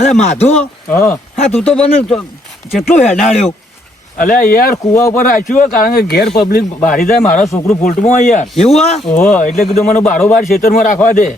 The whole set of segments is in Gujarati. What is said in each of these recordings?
અરે માધો હા તું તો મને કેટલું હેડાડ્યો. અલ્યા યાર કુવા ઉપર રાખ્યું કારણ કે ઘેર પબ્લિક બારી જાય મારો છોકરું ફોલ્ટમાં હોય યાર. એવું ઓહો એટલે કીધું મને બારોબાર ખેતરમાં રાખવા દે.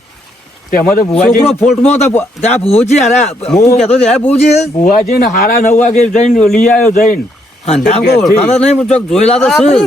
તેમાં તો ભુવાજી ફોટમાં તો ત્યાં ભુવજી અરે હું કહેતો ત્યાં ભુવજી ભુવાજી ને 9:30 વાગે જઈને લઈ આવ્યો જઈને.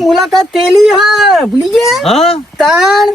મુલાકાત તેલી હા ભૂલી ગયા તાણ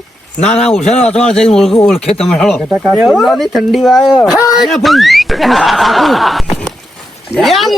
ના ના ઓછા અચવાળ જઈને ઓળખે તમે હેડો ઠંડી વાયો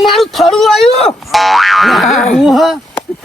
મારું થોડું આવ્યું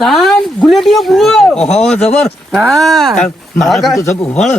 તાન ગુલેટીઓ બુઓ ઓહો જબર હા મારા તો જબ ઉભળ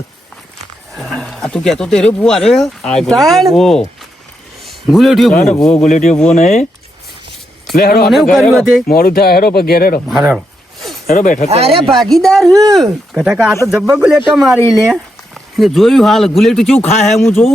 આ તું કહેતો તે રે બુઆ રે તાન ગુલેટીઓ બુઓ બુઓ ગુલેટીઓ બુઓ નહીં લે હેડો મને કર્યું હતી મોડું થાય હેડો પર ઘેર હેડો હારાડો હેડો બેઠક અરે ભાગીદાર હું કટકા આ તો જબ્બર ગુલેટો મારી લે જોયું હાલ ગુલેટી કેવું ખાય હે હું જોઉં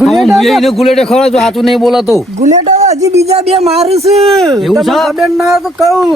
ગુલેટો ગુલેટે ખવડાવ તો હાથું નહીં બોલાતો ગુલેટો હજી બીજા બે મારું એવું છું છે? ખબર ના તો કહું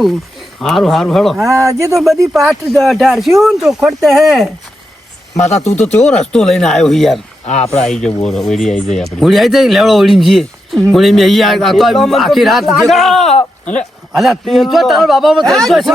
હારું હારું હેડો હા હજી તો બધી પાઠ ઢાળશું ને ચોખડ તે હે માતા તું તો કેવો રસ્તો લઈને આવ્યો યાર આપડે આવી જાય બોરો વેડી આવી જાય આપડે હોળી આવી જાય લેવડો હોળી જઈએ હોળી મેં અહીંયા આખી રાત અલ્યા તે તો તારો બાબામાં થઈ ગયો છે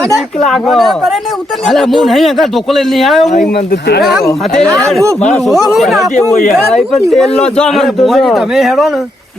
મોઢા કરે ને ઉતર ને અલ્યા હું નહીં આગળ ધોકો લઈને નહીં આવ્યો હું તમે હેડો ને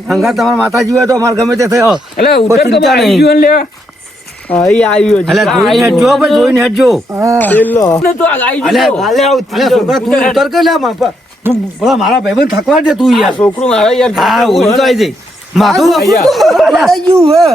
હંગા તમારા માતાજી હોય તો અમારે ગમે તે થયો એટલે ઉતર ચિંતા તો આવી નહીં. ગયો ને લે અલ્યા જોઈને હેડજો ભાઈ જોઈને હેડજો ને તો આવી અલ્યા ગયો અલ્યા છોકરા તું ઉતર કે લ્યા તું પેલા મારા ભાઈબંધ થકવા દે તું યાર છોકરું મારા યાર હા હોળી તો આવી જાય માથું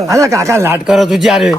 અલ્યા કાકા લાડ કરો તું જ્યારે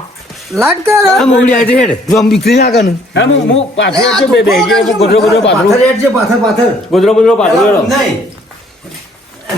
લાડ કર આમ હોળી આવી જાય હેડ જો આમ બીકરી ના કર હા હું પાછળ છે બે બે કે ગોદરો ગોદરો પાછળ પાથર હેડ છે પાથર ગોદરો ગોદરો પાછળ નહીં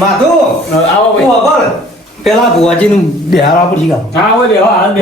માધુ આવો તું અબર પેલા ભુવાજી નું બિહાર આપડી ગામ હા ઓય બે હાલ બે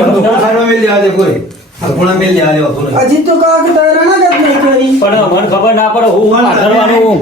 મેલ દેવા દે કોઈ હરપુણા મેલ દેવા દેવા થોડું હજી તો કાક દાયરા ના ગત નહીં કરી પણ મને ખબર ના પડે હું પાછળવાનું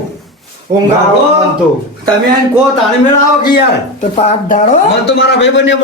તમે આને કહો તાણે મેળ આવો કે યાર તો પાઠ ધાડો મને તો મારા ભાઈ બંને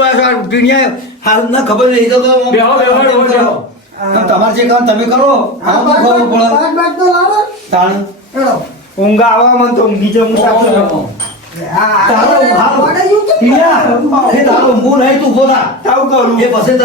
દુનિયા હાલ ના ખબર નહીં તો બેહો, બેહો. તમારે જે કામ તમે કરો આમ તો ખબર પડે પાઠ બાટ તો લાવો તાણે હેડો ઊંઘ આવા મને તો ઊંઘી જાઉં હું સાથે તારો હું નહીં તું બોલા તાવ કરું એ પછી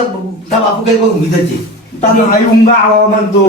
તાર બાપુ કઈ ઊંઘી જજે તને ભાઈ ઊંઘ આવા મને તો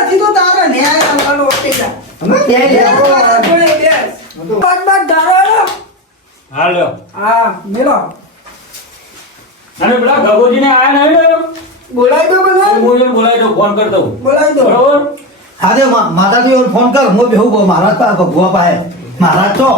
હજી તો તારે ન્યાય આવવાનો ઓટી જા પાઠ બાટ ધાડો હા લ્યો હા મેલો અને પેલા ગગોજી ને આયા નહીં બોલાઈ દો બધા બોલાય તો ફોન કરતો હું બોલાઈ દો બરોબર હા માતાજી ફોન કર હું બેહું કહું મહારાજ પા ભગવા પાસે મહારાજ તો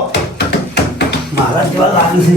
મહારાજ જેવા લાગે છે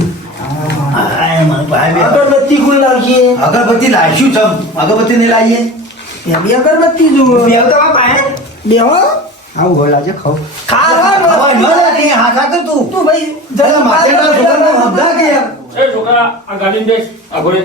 અગરબત્તી કોઈ લાવશે અગરબત્તી લાવીશું ચમ અગરબત્તી નહીં લાવીએ બે અગરબત્તી જુઓ બે તમારા પાસે બેહો આવું હોય લાજે ખાવ ખવાય ન લાગે, હા ખાતો તું તું ભાઈ જરા માથેના છોકરાને સમજા કે યાર. એ છોકરા આ ગાડી બેસ આ ઘોડે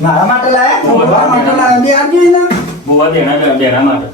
મારા માટે લાયા ભગવાન માટે લાવ્યા. બે આપજો એને. બુવા દેના માટે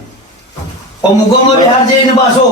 ઓ મુગોમાં બિહાર જઈને પાછો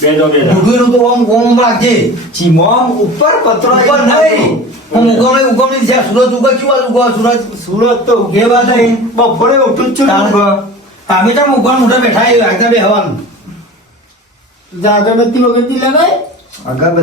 બેજો મુગીનું તો ઓમ ઓમ રાખજે ચીમોમ ઉપર પત્રો ઉપર નહીં હું ઉગમની જ્યાં સુરજ ઉગે કેવા ઉગો સુરજ સુરત તો કે વાત નહીં બપોરે ઉઠું જ છું ને ઊંઘ. અમે તો મુગન મોઢે બેઠા આગળ બે હવાનું જા અગરબત્તી વગરતી લેવાય.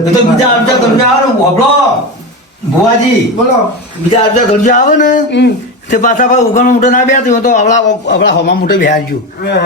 એ તો બીજા અડધા ધંધા આવે ને હોભળો ભુવાજી બોલો બીજા અડધા ધંધા આવે ને તે પાછા પાછા ઉગણ મોઢે ના બેસતી હોય તો અવળા હોમાં મોઢે બેહારજો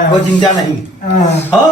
કોઈ ચિંતા નહીં હો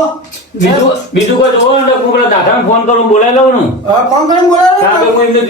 બીજું કોઈ જોવો ને હું પેલા દાદાને ફોન કરું બોલાવી લઉં ને કોણ કોણ બોલાવે કાકે હું એમને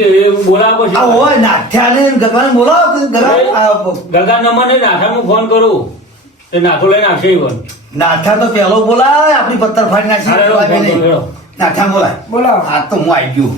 બોલાવો આ પછી હોય નાથ્યાને ગગન બોલાવો ગગા નંબર ને નાથા હું ફોન કરું એ નાથો લઈને આવશે ઈ પણ નાથા તો પેલો બોલાય આપણી પત્તર ફાડી અરે નાખી ફોન કરો. નાથા બોલાય બોલાવો. આ તો હું આવી ગયો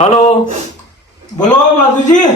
હલો બોલો બાજુજી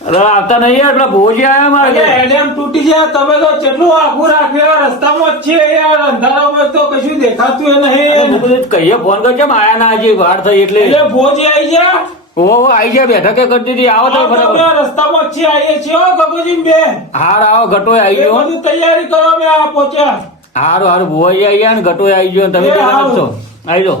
અરે આવતા નહીં યાર પેલા ભોજી આયા મારે ઘેર. એડેમ તૂટી જાય તમે તો કેટલું આખું રાખ્યું રસ્તામાં જ છે યાર અંધારામાં તો કશું દેખાતું એ અરે નહીં હું કીધું કહીએ ફોન કર કેમ આયા ના હજી વાર થઈ એટલે એટલે ભોજી આવી જા ઓ આઈ જાય બેઠકે કરતી હતી આવો તો બરાબર રસ્તામાં જ છે આવીએ છીએ હો ગગુજી બે હાર આવો ઘટો આવી એ ગયો બધું તૈયારી કરો અમે આ પહોંચ્યા હારું હારું ભુવાજી આવી ગયા ને ઘટો આવી ગયો તમે એ કેટલા આવો. છો આવી જાઓ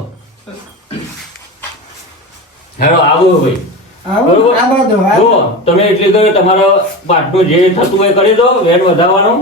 હેલો આવો ભાઈ આવો બરોબર. આ બાજુ જો તમે એટલી કરી તમારા પાટનું જે થતું હોય કરી દો વેન વધારવાનું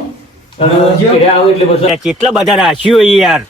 અને ઘરે આવો એટલે પછી કેટલા બધા રાશિઓ યાર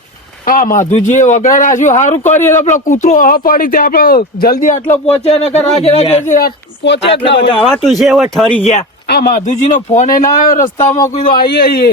હા માધુજી વગર રાખ્યું સારું કરીએ તો પેલો કૂતરો હ પડી તે આપડે જલ્દી આટલો પહોંચે ને કે રાગે પહોંચે જ આટલા ના બધા હોય. આવા તું છે હવે ઠરી ગયા. આ માધુજી નો ફોન ના આવ્યો રસ્તામાં કીધું આવીએ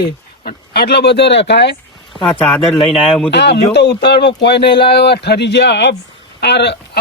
આટલો બધો રખાય. આ ચાદર લઈને આવ્યો હું તો હા હું બીજો. તો ઉતાવળમાં કોઈ નહીં લાવ્યો આ ઠરી ગયા.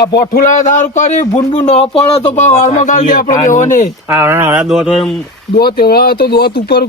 આ પોઠું લાવે દારૂ કરી ભૂનભૂન ન પડે તો વાળમાં ગાળી દે આપડે બેવો ને આવડા દોત હોય એમ. દોત એવડા તો દોત ઉપર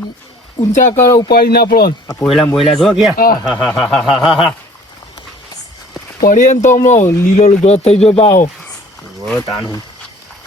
ઊંચા કરે ઉપાડી ના પડો. આ પોયલા બોયલા જો ગયા. પડીએ ને તો હમણાં લીલો લીલો થઈ ગયો પાહો. ઓ તાનું.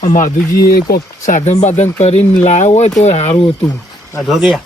આ માધુજી કોઈક સાધન બાધન કરીને લાવ્યો હોય તો સારું હતું. આ જો ગયા.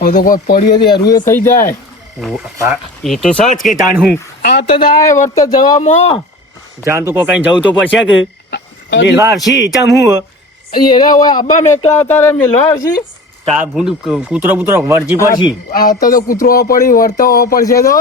હવે તો કોઈ પડ્યો તો હરું એ થઈ જાય. ઓ, આ એ તો સચ કે તાણ હું આ તો જાય વર્ત જવામાં જાણ તો કોઈ કઈ જવું તો પડશે કે મેળવા આવશી ચમ હું એરા હોય આબા મેકલા તારે મેલવા આવશી. તા ભૂંડ કૂતરો બૂતરો વરજી પડશી. આ તો કૂતરો પડી વર્તો પડશે તો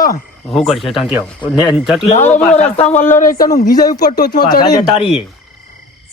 શું કરશે તને કેવો જતું લાવો રહેવું પેલો પાછા. રસ્તા મલ્લો રે તને ઊંઘી જાય ઉપર ટોચમાં પાછા ચડી જતા રહીએ.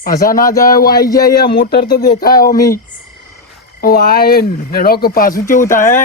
પાછા ના જાય એવું આવી જાય મોટર તો દેખાય અમી ઓ આ નેડો કે પાછું કેવું થાય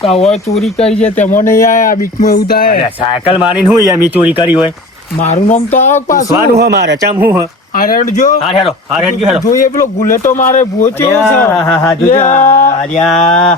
કે હવે ચોરી કરી છે તેમાં નહીં આયા બીકમાં એવું થાય. અરે સાયકલ મારીને હું યાર મી ચોરી કરી હોય મારું નામ તો આવે સ્વાનું પાછું હો મારે ચમ હું હ આ રેડ જો હાર હેડો હાર હેડ ગયો હેડો. જોઈએ પેલો ગુલેટો મારે ભૂવો ચેવો છે. હા જોજો લ્યા. આર્યા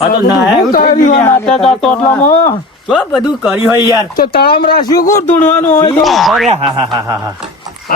આ તો ના બધું કર્યું આ નાટક આ તોટલામાં. તો બધું કર્યું હોય યાર. તો તળામ રાખ્યું કોણ ધૂણવાનું હોય તો અરે હા હા હા હા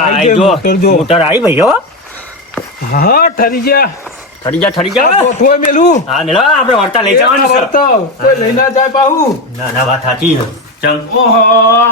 આઈ આ ગયો જો મોટર જો. મોટર આવી ભાઈ હો. હા ઠરી ગયા ઠરી જા કોઠોય મેલું હા મેળા આપણે વર્તા લઈ જવાનું છે. વર્તો. કોઈ લઈ ના જાય પાહુ. ના ના વાત સાચી છે. ચમ ઓહો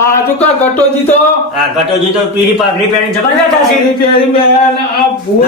આ જો કા ગટોજી તો આ ગટોજી તો પીરી પાઘડી પહેરીને જબરજસ્ત હશે. પેરી મેલ આ ભૂવો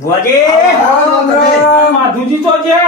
બુઆજી આ માધુજી તો છે.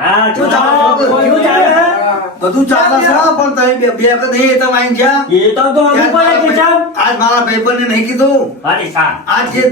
હા શું ચાલે? શું ચાલે? બધું ચાલે છે પણ તમે બે વખત નહીં એ તમે આઈ ગયા. એ તો અમે પડે કે ચમ આજ મારા ભાઈબંધને નહીં કીધું. હાજી સા આજ જે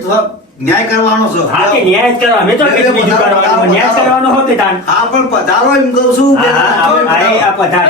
ન્યાય કરવાનો છે. હા કે ન્યાય જ કરવા અમે તો કીધું બીજું કરવાનું ન્યાય જ કરવાનો હોતે તાન. હા પણ પધારો એમ કહું છું. હા હા આ પધાર.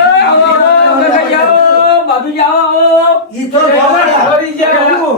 ઈ તો ફરી જાય હું.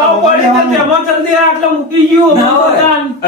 આવું પડી તો તેમાં જલ્દી આટલે મૂકી ગયું.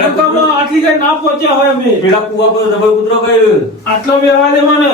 આટલી કઈ ના પહોંચ્યા હોય અમે. પેલા કુવા પર ડબલ કૂતરો ગયો. આટલો વ્યવહાર દે મને.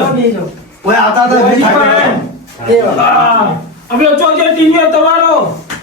કોઈ આવતા હતા ભેગી થાય. હા. અમે ચોજે ટીવીઓ તમારો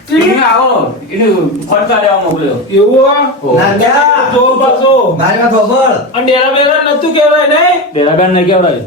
ટીવી આવો એને ફરતા લેવા મોકલ્યો. એવું ના, ના. જો પાછો મારી વાત સાંભળ. અને ડેરા બેરા નતું કેવાય નહીં બેરાબેન ને કેવડાય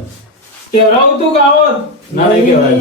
કેવડાવું તું ગાવો ના નહીં કેવડાય.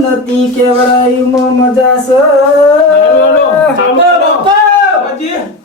નથી કેવડાયું મજા છે.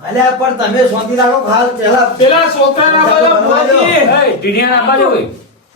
અલ્યા પણ તમે શાંતિ રાખો હાલ પેલા પેલા છોકરાના બધા ભોજી એ ટીનિયા ના બાજુ હોય.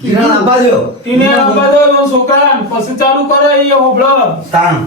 કિરણ આપવા દો. તીને આ બધા છોકરા પછી ચાલુ કરે એ હોબળો તાણ.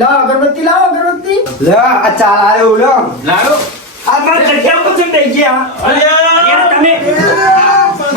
લાવો અગરબત્તી લાવો અગરબત્તી. લે આ ચાલ આયો લે. લાવો આ મારી જગ્યા પર બેસી ગયા. અલ્યા તમે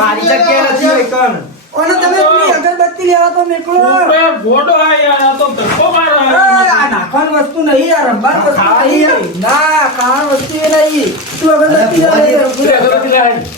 મારી જગ્યાએ નથી હોય કણ. ઓને તમે પેલી અગરબત્તી લેવા તો મેકલો. છોકરા ગોડો આ યાર આ તો ધક્કો મારો આ નાખવાની વસ્તુ નહીં યાર, રમવાની વસ્તુ ખાવાની નહીં. ના ખાવાની વસ્તુ એ નહીં. તું અગરબત્તી લે,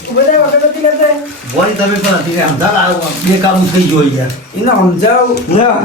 ઉભો રહે, અગરબત્તી લેતે. બોલી તમે પણ હતી કે સમજાવ આ બે કામ થઈ ગયો યાર. એને સમજાવ.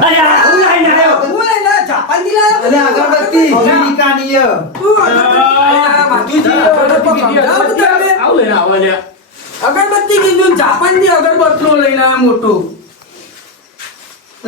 અલ્યા હું લઈને આવ્યો. હું લઈને આવ્યો, જાપાનથી લાવ્યો. અલે અગરબત્તી અમેરિકાની હે. તું અગરબત્તી માધુજી, અગરબત્તી સમજાવ તું તમને. આવો લઈને આવો લ્યા. અગરબત્તી કીધું, જાપાનથી અગરબત્તીઓ લઈને આવ્યો મોટું.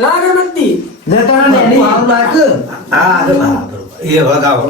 લા અગરબત્તી. ને તને નેની આવું લાગ. હા બરાબર. એ વગાવો.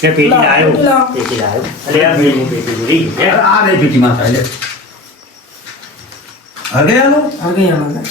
કે પેટી લાવ્યો. લાવ. પેટી લાવ્યો. અલ્યા પેટી ભૂલી ગઈ. આ રે પીટીમાં થાય લે. હવે આલો. હવે આમાં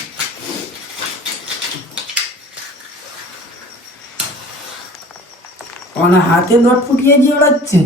ઓના હાથે દોઢ ફૂટિયા જેવડા જ છે.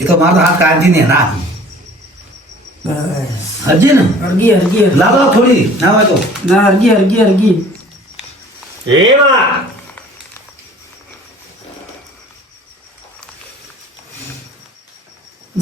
એ તો મારો હાથ કાઢી ને ના. બસ. હજી ને અરગી અરગી અરગી. લાવો થોડી ના હોય તો. ના અરગી અરગી અરગી. એમાં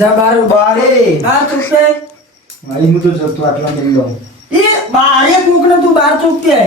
જા બાર બારે. બાર ચૂકે. મારી મુઠો જતો આટલા મેં લો. એ બારે કોકને તું બાર ચૂકે.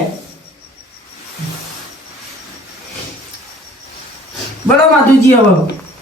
બોલો માધુજી હવે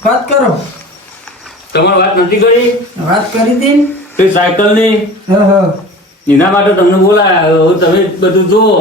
વાત કરો. તમારી વાત નથી કરી વાત કરી હતી ને? તે સાયકલ ની હ હ. એના માટે તમને બોલાયા. હવે તમે બધું જુઓ.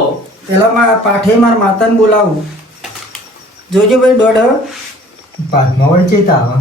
પેલા પાઠે માર માતાને બોલાવું. જોજો ભાઈ દોઢ હવે. પાઠમાં વળી ચેતા આવે.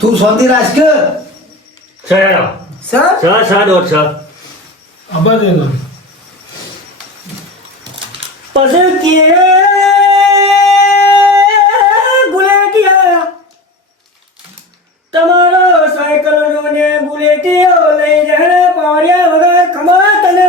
તું શાંતિ રાખ કે. ચલો સર દોઢ છ આબા દે લો. પછી કે ગુલેટિયા તમારો સાયકલ ને ગુલેટીઓ લઈ જણે પાવડિયા વગર કમાત ને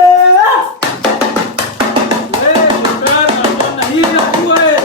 એ છોકરા નતો નહીં રાખવું હોય.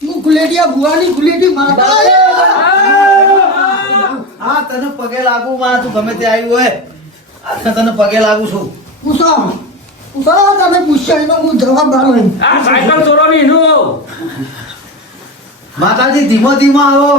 તું ગુલેટિયા ભુવાની ગુલેટી માતા હા તને પગે લાગુ માં તું ગમે તે આવ્યું હોય આ તને પગે લાગુ છું પૂછો તમે પૂછ્યા એનો હું જવાબ આલો આ સાયકલ ચોરોની એનું માતાજી ધીમો ધીમો આવો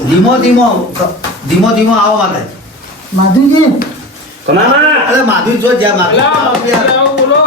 ધીમો ધીમો આવો માતાજી માધુજી અરે માધુ જો જ્યાં અલા, માધુ આવું બોલો.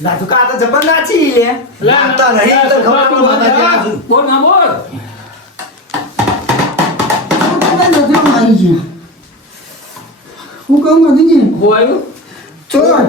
નાચુ કા તો જબર નાચી લે નાચતા નહીં તો ખબર પણ માતાજી આ છું. બોલ ના બોલ નજરો મારી છે હું કહું માધુજી બોલ્યું ચોર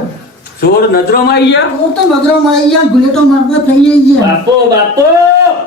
ચોર નજરોમાં આવી ગયા હું તો નજરો મારી ગયા ગુલેટો મારવા થઈ ગઈ છે બાપો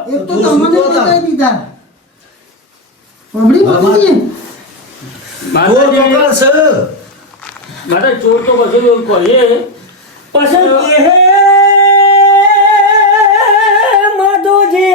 એક તો તમને બતાવી દીધા પબડી માધુજી ચોર માતાજી પકડ છે. માતા ચોર તો બધું કરીએ પસંદ કે માધુજી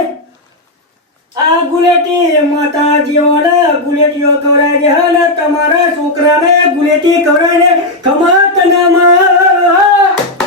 આ ગુલેટી માતાજીઓના ગુલેટીઓ કવરાય દે અને તમારા છોકરાને ગુલેટી કવરાય ને કમાત ના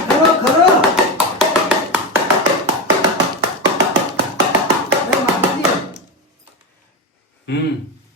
ખરો ખરો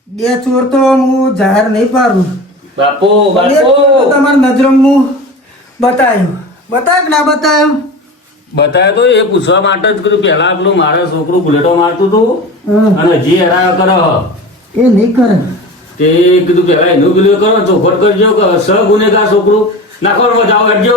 બે ચોર તો હું જાહેર નહીં પાડું બાપો બે ચોર તો તમારી નજરો હું બતાવ્યું ના બતાવ્યું બતાવ્યો તો એ પૂછવા માટે જ કર્યું પેલા પેલું મારા છોકરું બુલેટો મારતું હતું હમ. અને હજી હેરાયો કરો એ નહીં કરે તે કીધું પેલા એનું પેલું કરો ચોખવટ કરજો કે સગુનેગાર છોકરું નાખો જાઓ હટજો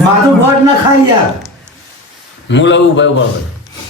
માધુ બોટ ના ખાઈ યાર હું લઉં ભાઈ બાબત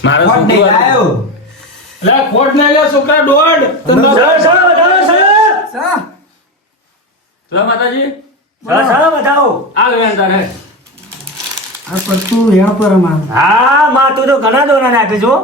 મારા છોકરું લે, ખોટ ના લે છોકરા દોડ. તને ચલો માતાજી બતાવો આ વેન તારે આ પડતું હેણ પર મારું હા માં તું તો ઘણા દોરા નાખે છો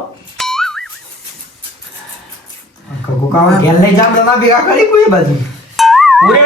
ઘેર લઈ જા બધા ભેગા કરી કોઈ બાજુ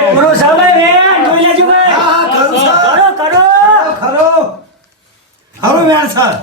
પૂરો સમય રે જોઈ લેજો ભાઈ હા, ખરું છે. કરો ખરો ખરો વેણ સર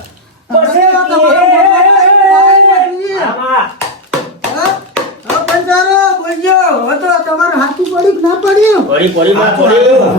આમાં તમારું હાથું પડ્યું કે ના પડ્યું પડી માં પડ્યું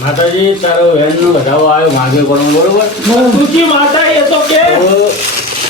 માતાજી તારો વેન નો વધાવો આવ્યો માગે પડો બરોબર તુજી માતા એ તો કે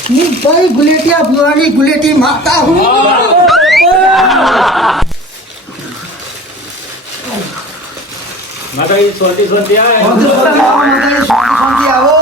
હું ભાઈ ગુલેટિયા ભુવાની ગુલેટી માતા હું માતાજી સોતી આવે શાંતિ આવો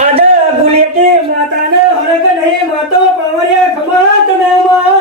અડે ગુલેટી માતાને હરક નહીં માતો પાવરિયા ખમાત ને માં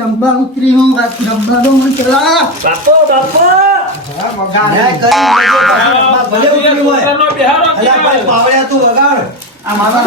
રંબા ઉતરી હું રંબા નો મને ચલા બાપો ન્યાય કરી દેજો. ભલે ઉતરી હોય છોકરાનો બિહારો અલ્યા ભાઈ કહેવાય. પાવડિયા તું વગાડ આ મારા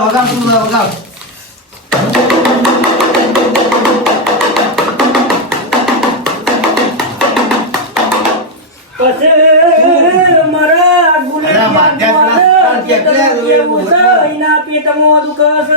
વગાડ તું વગાડ પછી મારા અરે માધ્યા ગુલેટિયા એના પેટમાં દુખાશ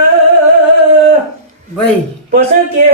ભાઈ પછી કે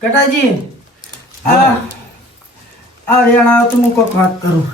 કટાજી આ રેણ આવ તો હું કોક વાત કરું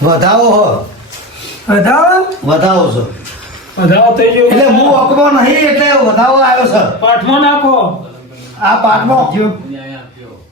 વધાવો હો વધાવો છો વધાવો થઈ ગયો. એટલે હું અકબો નહીં એટલે વધાવો આવ્યો છે પાઠમાં નાખો. આ પાઠમાં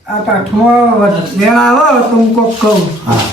આ પાઠમાં રેણ આવો તો હું કોક કહું હા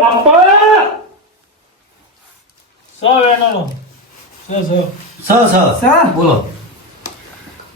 બાપો સો વેણનો. સો. સા બોલો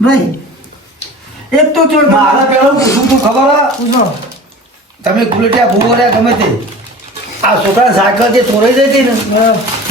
ભાઈ એક તો ચોર મારા પેલો પૂછું તું ખબર હે? પૂછો તમે ગુલેટિયા ભૂવો રહ્યા ગમે તે આ છોકરા સાયકલ જે ચોરાઈ જઈ હતી ને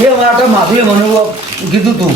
એ માટે માધુએ મને કીધું તું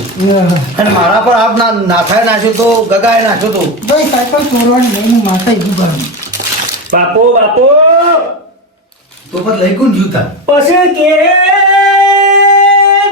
અને મારા પર આપ નાથાએ નાખ્યો તો ગગાએ નાખ્યો તો ભાઈ સાયકલ ચોરવાની લઈને માથે ઊભું કરવાનું. બાપુ બાપુ તો પછી લઈ કોણ જીવતા પછી કે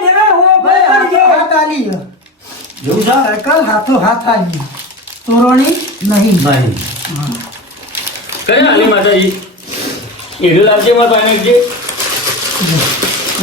જરા હો ભાઈ ભાઈ હાથો હાથ આલી છે. જેવું છે સાયકલ હાથો હાથ આલી ચોરવાની નહીં. નહીં કઈ આલી માતાજી એનું લાવજે માં પાણી જે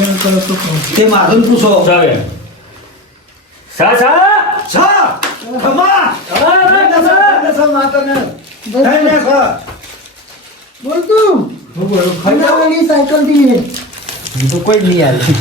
એમ કરો તો કહું. તે માધુને પૂછો ચાલે સા સા છા ખમા દસા માતાને થઈ ને ખા બોલ તું ખંડાવાળી સાયકલ થી તો કોઈ નહીં આલી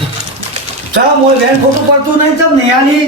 ચા મોય વેન ખોટું પડતું નહીં ચમ નહીં આલી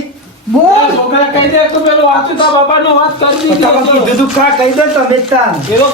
બોલ. છોકરા કહી દે તો પેલો વાંચું તા બાપાનો વાત કરી તમે દીધો કીધું કા કહી દે તમે તા પેલો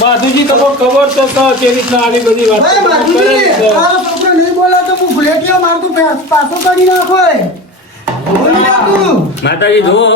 માધુજી તમને ખબર તો કહો તે રીતના આવી બધી વાત ભાઈ માધુજી, તારો છોકરો નહીં બોલે તો હું ભૂલેટીઓ મારતું પાછો કરી નાખો એ. બોલી જા તું. માતાજી જુઓ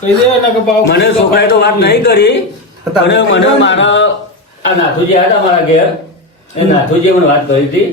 કહી દે ને કે બાપ મને છોકરાએ તો વાત નહીં કરી અને મને મારા આ નાથુજી આવ્યા હતા મારા ઘેર એ નાથુજીએ મને વાત કરી હતી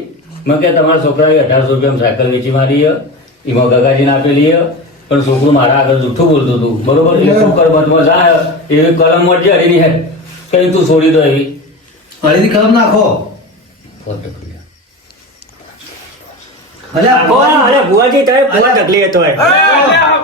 મેં કે તમારા છોકરાએ 1800 રૂપિયામાં સાયકલ વેચી મારી છે એમાં ગગાજીને આપેલી છે પણ છોકરું મારા આગળ જૂઠું બોલતું હતું બરોબર એ છોકર બંધમાં જાય એવી કલમ મોટી હરીની હે કઈ તું છોડી દો એવી હળીની કલમ નાખો અરે ભુવાજી તારે ભુવા ઢકલી હતો એ.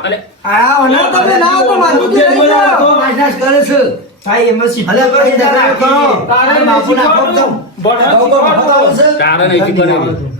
અને આ ઓના તમે ના આવો તો માધુજી લઈ જાઓ. નાશ કરે છે ભાઈ એમાં શીખ. અલે ભાઈ દગા કરો તારે તારે બાપુ ના શીખવાડું. ખોટમ ઘઉં તો બતાવો છે તારે નહીં શીખવાડે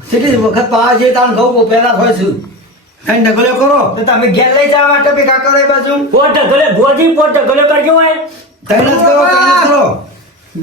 કેટલી વખત પા જે તાન ઘઉં પેલા હોય છે કઈ ડગલો કરો તો તમે ઘેર લઈ જવા માટે ભેગા કરો એ બાજુ. પોટ ઢકલે ભુવાજી પોટ ઢકલે કરજો હોય તૈન જ કરો તૈન જ કરો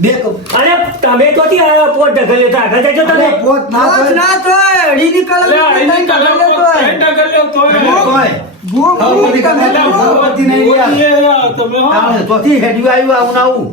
બે અરે તમે તો થી આયા પોટ ઢકલે તો આગળ જજો તમે પોત ના ના થાય ના તો અડીની કલમ અલે આ એની કલમ નહીં તો કઈ ટકર લેવ તોય. હોય ભૂ ભૂ તમે ભગવતી નહીં યાર. બોલીએ તમે હો. તાણે ચોથી હેડ્યું આવ્યું આવું ને આવું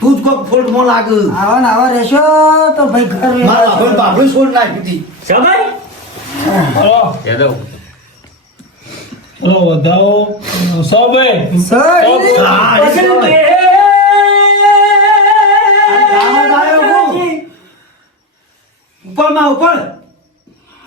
તું જ કોક ફોલ્ટ માં લાગ આવા ને આવા રહેશો તો ભાઈ ઘર મારા બાપુ બાપુ છોડ નાખી હતી સમય હલો યાદવ હલો વધાવો સૌ સર પછી કે ઉપર માં ઉપર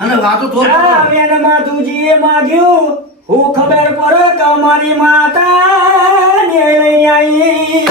અને વાતો થોડ આવ્યાને માધુજીએ માગ્યું હું ખબર પડે કે અમારી માતા ને લઈ આવી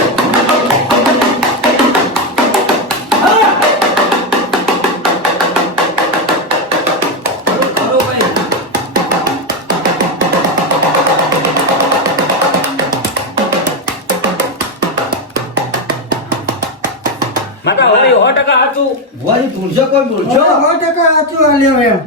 માતા હવે 100% સાચું ભુવાજી ભૂલશો કોઈ ભૂલશો 100% સાચું આલ્યો એમ.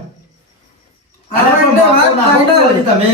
અરે પણ બાપુ ના હો ભુવાજી તમે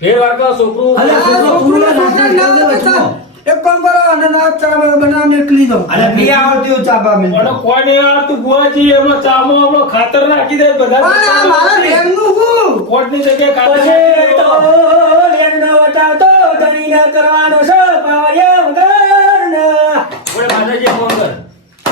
ફેર વાળતો છોકરું અલે આ છોકરો છોકરું પૂરો ના નાખી ના દે બચા. વચમાં. એક કામ કરો અને ના ચા બનાવીને એકલી દો. અલે નહીં આવડતી હોય ચાબા મેં પણ કોઈ નહીં આવતું ગુવાજી એમાં ચામો આપણો ખાતર નાખી દે બધા પણ આ મારા બેનનું હું. કોટની જગ્યાએ ખાતર પછી તો નાખી દે. લેંડો વટાવતો ધણીને કરવાનો છે પાવડિયા વગરના. ઓરે માતાજી ફોન કર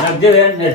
રાખજે બેન ને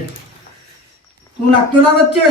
તું નાખતો ના વચ્ચે.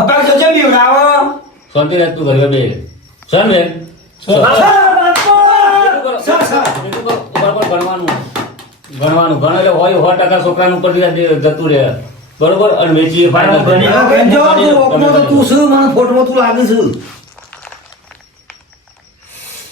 અપાક જોજે બીવડાવો શાંતિ રાખ તું ઘરે બે સન બેન ભણવાનું ભણવાનું ભણે એટલે હોય 100% છોકરાનું ઉપર જતું રહે બરોબર અને વેચીએ ફાયદા હવે બેન જો તું ઓપનો તો તું શું મને ફોટોમાં તું લાગે છે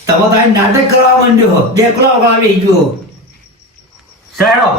તમે તો આ નાટક કરવા માંડ્યો દેખલો આવી ગયો સારો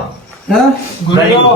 હા? ગણ્યો.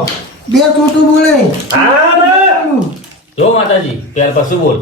બે ચોટું બોલે. હા બસ. જો માતાજી ત્યાર પછી બોલ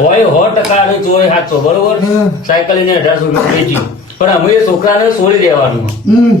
હોય 100% અને ચોય 700 બરોબર હમ. સાયકલ ને 1800 રૂપિયા વેચી પણ અમે એ છોકરાને છોડી દેવાનું હમ.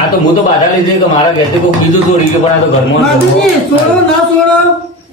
આ તો હું તો બાધા લીધી કે મારા ઘરથી કોઈ બીજું છોડી ગયું પણ આ તો ઘરમાં જ છે. માધુજી છોડો ના છોડો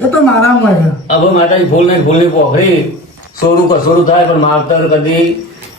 એ તો મારામાં છે. હવે માતાજી ભૂલ નહીં પોખરી સોરું કસોરું થાય પણ માવતર કદી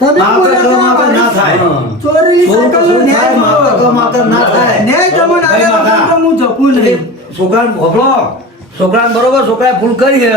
તમે માવતર બોલ્યા કરો, હતા માવતર ના થાય. હા. ચોરેલી થોડું સાયકલ કશું ન્યાય થાય, માવતર કરો, માવતર ના થાય. ન્યાય તમને ભાઈ આવ્યા માતા. વગર તો હું જપું એટલે નહીં. છોકરાને ભોગલો છોકરાને બરોબર છોકરાએ ભૂલ કરી છે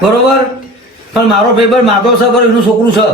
બરોબર પણ મારો ભાઈ માધવ છે બરોબર એનું છોકરું છે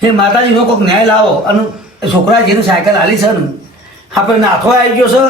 એ માતાજીનો કોઈક ન્યાય લાવો અને એ છોકરાએ જેને સાયકલ હાલી છે ને આપણે નાથો આવી ગયો છે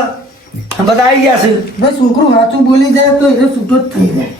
અને બધા આવી ગયા છે ભાઈ છોકરું સાચું બોલી જાય તો એ છૂટો જ થઈ જાય.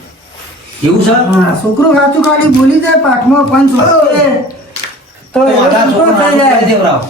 એવું છે હા છોકરું સાચું ખાલી બોલી જાય પાઠમાં પંચ વાગે તો તો એ મારા છૂટો છોકરાને થઈ આપણે જાય. કહી દેવડાવો.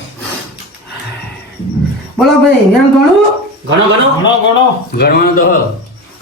બોલો ભાઈ એમ ઘણું ઘણો ઘણો ઘણો ઘણો ગણવાનું તો હ.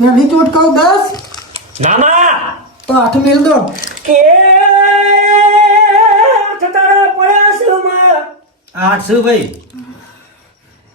પહેલી ચોટ કહું 10 મામા તો 8 મેલ દો કે તારા પ્રયાસમાં 800 ભાઈ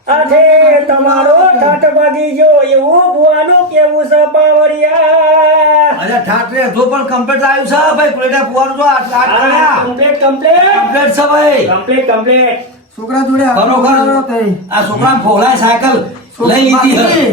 આઠે તમારો ઠાઠ ભાગી ગયો એવું ભુવાનું કેવું છે પાવરિયા અરે ઠાઠ રે જો પણ કમ્પ્લીટ આવ્યું છે ભાઈ પ્લેટા પુવાનું જો 8 કર્યા કમ્પ્લીટ કમ્પ્લીટ કમ્પ્લીટ છે ભાઈ કમ્પ્લીટ કમ્પ્લીટ છોકરા જોડે હાથ બરોબર. મિલાવો તઈ. આ છોકરાને ફોલાય સાયકલ લઈ લીધી હે.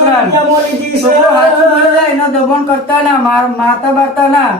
છોકરો હાચું બોલી જાય એનો દબાણ કરતા ના માતા બારતા ના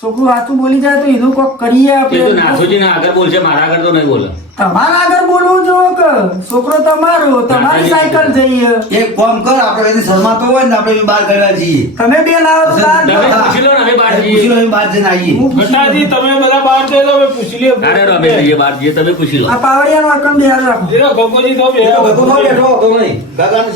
છોકરું હાચું બોલી જાય તો એનું કોક કરીએ એ તો આપણે નાથુજીના આગળ બોલશે મારા આગળ તો નહીં બોલે તમારા આગળ બોલવું જો કે છોકરો તમારો તમારી સાયકલ જઈએ એક કામ કર આપણે કદી શરમાતો હોય ને આપણે બી બહાર કરવા જઈએ તમે બે લાવો તો બહાર તમે જાઓ. પૂછી લો ને અમે બહાર પૂછી જઈએ લો, અમે બહાર જઈને આવીએ હું પૂછી ઘટાજી લઉં. તમે બધા બહાર જઈ દો પૂછી લ્યો અરે અમે જઈએ બહાર જઈએ તમે પૂછી લો આ પાવડિયાનો અકમ બે હાથ રાખો જરા ગગોજી તો બે એ તો ભેગો ન બેઠો હતો નહીં કાકાની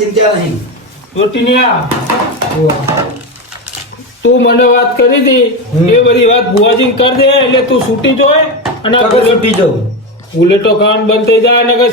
ચિંતા નહીં રોટીનિયા તું મને વાત કરી હતી એ બધી વાત ભુવાજી કરી દે એટલે તું છૂટી જોય અને આ છૂટી જાઉં બુલેટો ખાવાનું બંધ થઈ જાય ને કઈ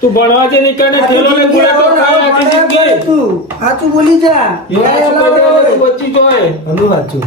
તું ભણવા જે નીકળે ઠેલો ને બુલેટો ખાય આખી જિંદગી તું હાચું બોલી જા એ હાચું કરી દે એટલે તું બચી જોય હમણાં વાંચું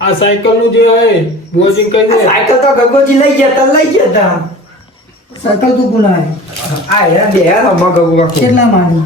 આ સાયકલ નું જે હોય ભુવાજી કહી દે સાયકલ તો ગગોજી લઈ ગયા તા લઈ ગયા તા સાયકલ તું ગુનાય આ યાર બે યાર અમાર ગગો કેટલા માંડી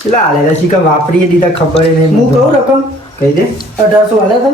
કેટલા હાલે શીખા વાપરીએ દીધા ખબર નહીં હું કહું રકમ કહી દે 1800 હાલે તો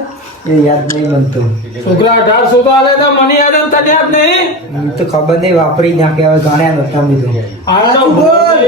એ યાદ નહીં બનતો છોકરા 1800 તો આલે તો મને યાદ એમ તને યાદ નહીં તો ખબર નહીં વાપરી નાખે હવે ઘણા નતા લીધો આ તો હાચું બોલ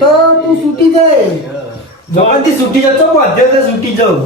તો તું છૂટી જાય જવાનથી છૂટી જતો બધે તો છૂટી જાઉં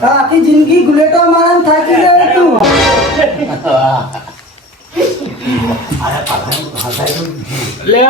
આ આખી જિંદગી ગુલેટો મારન થાકી જાય તું લે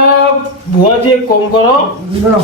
ભુવાજી એક કામ કરો બોલો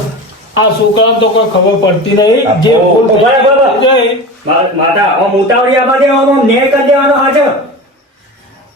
આ છોકરાને તો કોઈ ખબર પડતી નહીં જે ઓહો, ભૂલ થઈ બરાબર. જાય માતા આમ ઉતાવળી આમાં દેવાનો ને કરી દેવાનો હાજર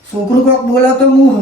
છોકરું કોક બોલા તો હું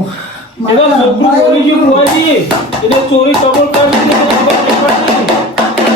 એનો છોકરું બોલી ગયું ભુવાજી એને ચોરી કબૂલ કરી દીધી એને ખબર નહીં પડતી.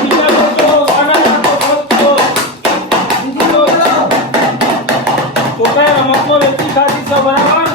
બીજા લોકો વાના નાખો, ખોટો. છોકરાએ રમતમાં વેચી ખાધી છે બરાબર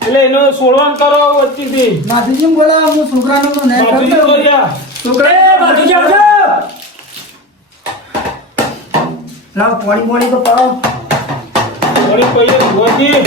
એટલે એનો છોડવાનું કરો વચ્ચેથી માધુજી બોલા હું છોકરાનું તો નહીં બાજુથી કરતો કર્યા. છોકરે બાજુ જાવજો લાવ પાણી પાણી તો પાવ વળી કહીએ ભુવાજી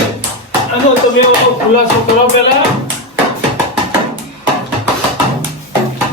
આનો તમે ઓલો ખુલાસો કરો પેલા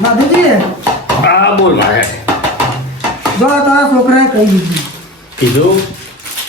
માધુજી હા બોલ મારે જો તારા છોકરાએ કહી દીધું કીધું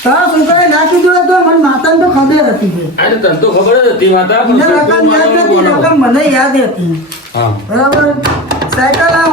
તારા છોકરાએ ના કીધું તો મને માતાને તો ખબર હતી કે અરે તને તો ખબર જ હતી માતા મને પણ રકમ યાદ તું નથી માનો. રકમ મને યાદ હતી હા બરાબર સાયકલ આ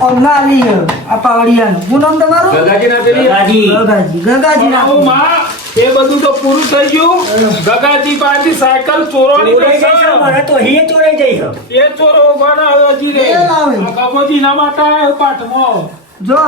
અમને આલી છે, આ પાવડિયાનું શું નામ તમારું ગગાજી ના પેલી ગગાજી ગગાજી આવું માં એ બધું તો પૂરું થઈ ગયું ગગાજી પાસેથી સાયકલ ચોરોની ચોરાઈ જાય છે મારે તો હી ચોરાઈ જાય છે એ ચોરો ઉભાના હવે હજી રે એ લાવે. આ ગગોજી ના માટે આવ્યો પાઠમાં જો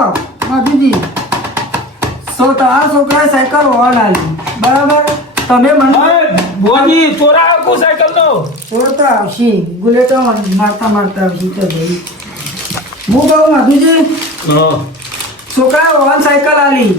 માધુજી તારા છોકરાએ સાયકલ હોવા આલી બરાબર તમે મને હવે ભુવાજી ચોરા આખું સાયકલ નો છોડતા આવશે ગુલેટો મારતા મારતા આવશે તો જઈ હું કહું માધુજી છોકરાએ હોવાન સાયકલ આલી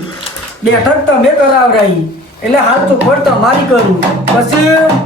બેઠક તમે કરાવરાઈ એટલે હાથ ચોખવટ તમારી કરું પછી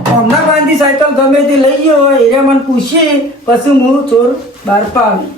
હમણાં ગાંધી સાયકલ ગમે તે લઈ ગયો હોય એને મને પૂછી પછી હું ચોર બહાર પાડી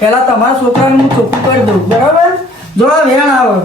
પહેલા તમારા છોકરાને હું ચોખ્ખું કરી દઉં બરાબર જો આ વેણ આવે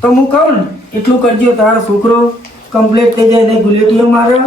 તો હું કહું ને એટલું કરજો તારો છોકરો કમ્પ્લીટ થઈ જાય ને ગુલેટીઓ મારે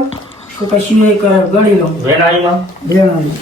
તો કશું એ કરે ગણી લઉં વેણાઈમાં વેણ આવી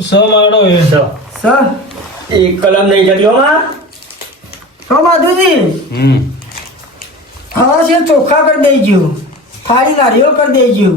સ મારો એ સર એક કલમ નહીં જડ્યો માં તો માધુજી હા છે ચોખ્ખા કરી દેજો થાળી નારિયેળ કરી દેજો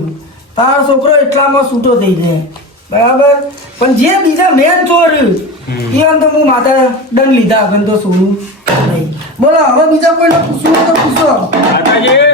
તારો છોકરો એટલામાં છૂટો થઈ જાય બરાબર પણ જે બીજા મેન ચોર એ તો હું માતા દંડ લીધા આગળ તો છોડું નહીં બોલો હવે બીજા કોઈને પૂછવું હોય તો પૂછો માતાજી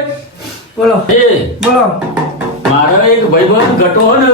બોલો એ બોલો મારો એક ભાઈબંધ ગટો હોય ને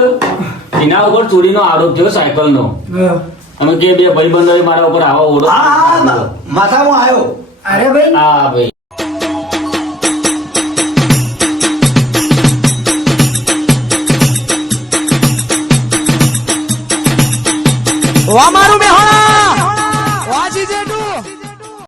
એના ઉપર ચોરીનો આરોપ થયો સાયકલનો હા. અમે કે બે ભાઈબંધોએ મારા ઉપર આવા ઓળખ હા માથામાં આવ્યો અરે ભાઈ હા ભાઈ